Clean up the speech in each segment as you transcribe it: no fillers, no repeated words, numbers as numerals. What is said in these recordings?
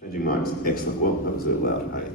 Changing mics, excellent. Well, that was a loud hey.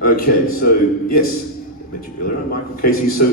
Okay, so yes, I met you earlier, I'm Michael Casey. So,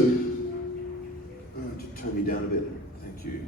just turn me down a bit. Thank you.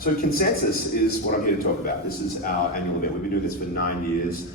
So Consensus is what I'm here to talk about. This is our annual event. We've been doing this for 9 years.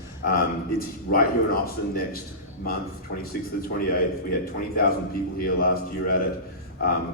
It's right here in Austin next month, 26th to the 28th. We had 20,000 people here last year at it.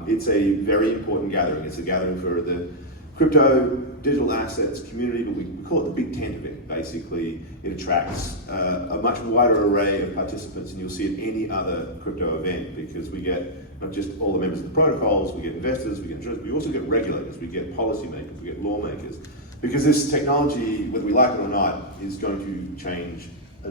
It's a very important gathering. It's a gathering for the crypto, digital assets community, but we call it the Big Tent event. Basically, it attracts a much wider array of participants than you'll see at any other crypto event, because we get not just all the members of the protocols, we get investors, we get insurance, we also get regulators, we get policymakers, we get lawmakers. Because this technology, whether we like it or not, is going to change an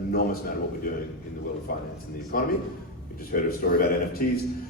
enormous amount of what we're doing in the world of finance and the economy. We just heard a story about NFTs.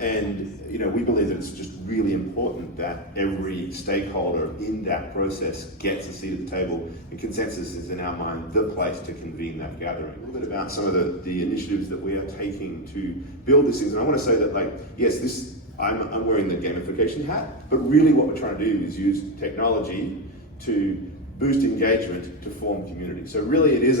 And we believe that it's just really important that every stakeholder in that process gets a seat at the table, and Consensus is, in our mind, the place to convene that gathering. A little bit about some of the initiatives that we are taking to build these things. And I want to say that, yes, I'm wearing the gamification hat, but really what we're trying to do is use technology to boost engagement to form community. So really it is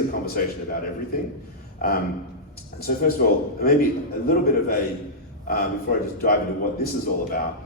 a conversation about everything. And so first of all, maybe a little bit of before I just dive into what this is all about,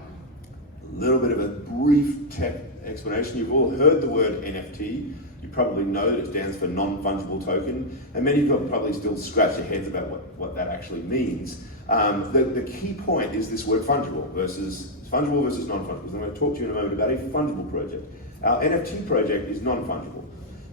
a little bit of a brief tech explanation. You've all heard the word NFT. You probably know that it stands for non-fungible token, and many people probably still scratch their heads about what that actually means. The key point is this word fungible versus non-fungible. So I'm going to talk to you in a moment about a fungible project. Our NFT project is non-fungible,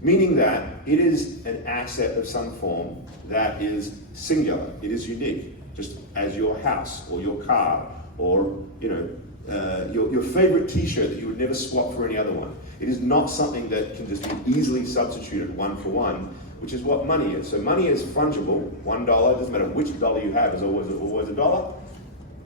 meaning that it is an asset of some form that is singular, it is unique, just as your house or your car or your favorite t-shirt that you would never swap for any other one. It is not something that can just be easily substituted one for one, which is what money is. So money is fungible. $1, doesn't matter which dollar you have, is always a dollar.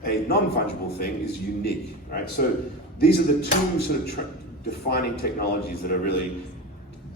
A non-fungible thing is unique, right? So these are the two sort of defining technologies that are really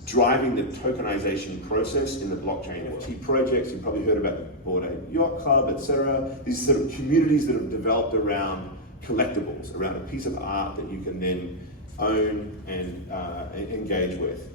driving the tokenization process in the blockchain NFT projects. You've probably heard about the Bored Ape Yacht Club, etc. These sort of communities that have developed around collectibles, around a piece of art that you can then own and engage with.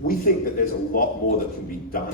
We think that there's a lot more that can be done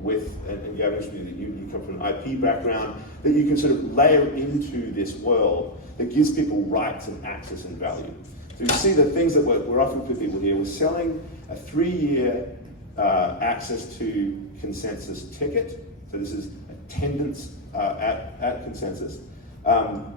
with, and Gavin, that you come from an IP background, that you can sort of layer into this world that gives people rights and access and value. So you see the things that we're offering to people here. We're selling a 3-year access to Consensus ticket. So this is attendance at Consensus. And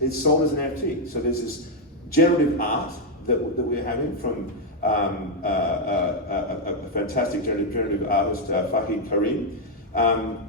it's sold as an NFT. So there's this generative art that we're having from a fantastic generative artist, Fahid Karim.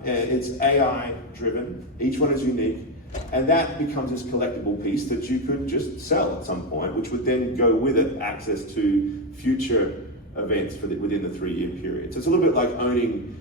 It's AI driven. Each one is unique. And that becomes this collectible piece that you could just sell at some point, which would then go with it access to future events within the 3-year period. So it's a little bit like owning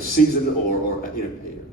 season or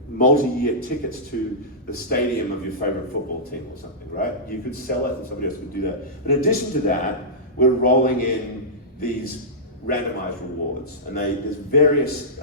multi-year tickets to the stadium of your favorite football team or something, right? You could sell it and somebody else could do that. But in addition to that, we're rolling in these randomized rewards, and there's various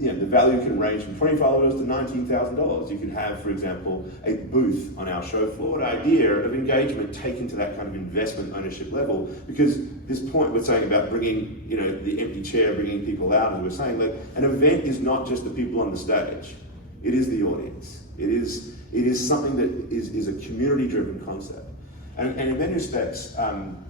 the value can range from $25 to $19,000. You can have, for example, a booth on our show floor. The idea of engagement taken to that kind of investment ownership level, because this point we're saying about bringing, the empty chair, bringing people out, and we're saying that an event is not just the people on the stage. It is the audience. It is something that is a community-driven concept. And in many respects,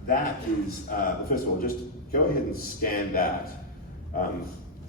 that is, first of all, just go ahead and scan that.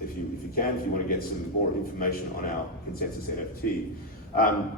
If you want to get some more information on our Consensus NFT. And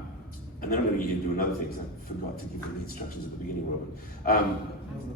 then I'm going to get you to do another thing, because I forgot to give you the instructions at the beginning, Robert.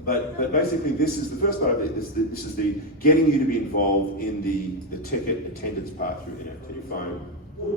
But basically, this is the first part of it. This is the getting you to be involved in the ticket attendance part through NFT phone.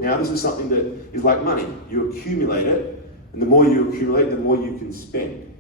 Now, this is something that is like money. You accumulate it, and the more you accumulate, the more you can spend.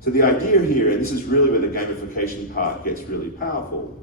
So the idea here, and this is really where the gamification part gets really powerful,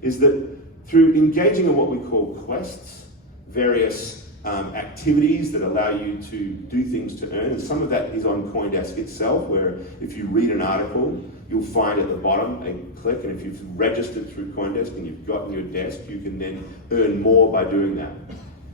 is that through engaging in what we call quests, various activities that allow you to do things to earn, and some of that is on CoinDesk itself, where if you read an article, you'll find at the bottom a click, and if you've registered through CoinDesk and you've gotten your desk, you can then earn more by doing that.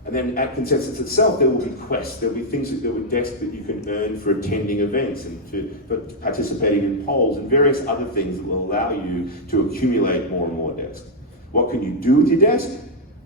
And then at Consensus itself, there will be quests, there will be things, there will be desks that you can earn for attending events and for participating in polls and various other things that will allow you to accumulate more and more desks. What can you do with your desk?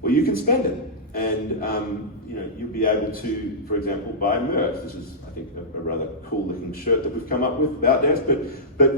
Well, you can spend it. And you'll be able to, for example, buy merch. This is, I think, a rather cool looking shirt that we've come up with about desks. But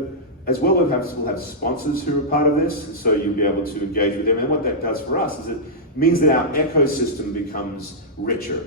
as well, we'll have sponsors who are part of this, and so you'll be able to engage with them. And what that does for us is it means that our ecosystem becomes richer.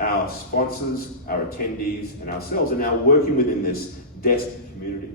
Our sponsors, our attendees, and ourselves are now working within this desk community.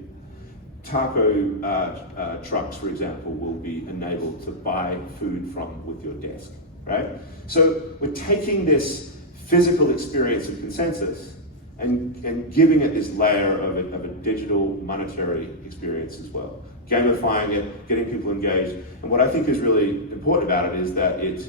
Taco trucks, for example, will be enabled to buy food with your desk, right? So we're taking this physical experience of Consensus and giving it this layer of a digital monetary experience as well. Gamifying it, getting people engaged. And what I think is really important about it is that it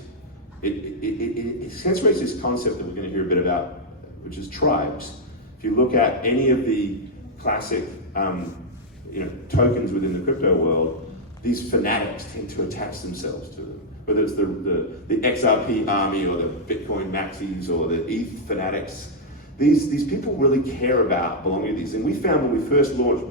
accentuates this concept that we're going to hear a bit about, which is tribes. If you look at any of the classic tokens within the crypto world, these fanatics tend to attach themselves to them. Whether it's the XRP army or the Bitcoin maxis or the ETH fanatics, these people really care about belonging to these. And we found when we first launched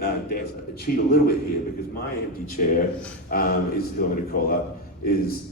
Desk, I cheat a little bit here because my empty chair is who I'm going to call up is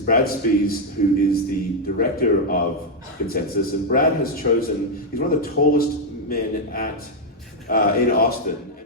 Brad Spies, who is the director of Consensus, and Brad has chosen. He's one of the tallest men in Austin.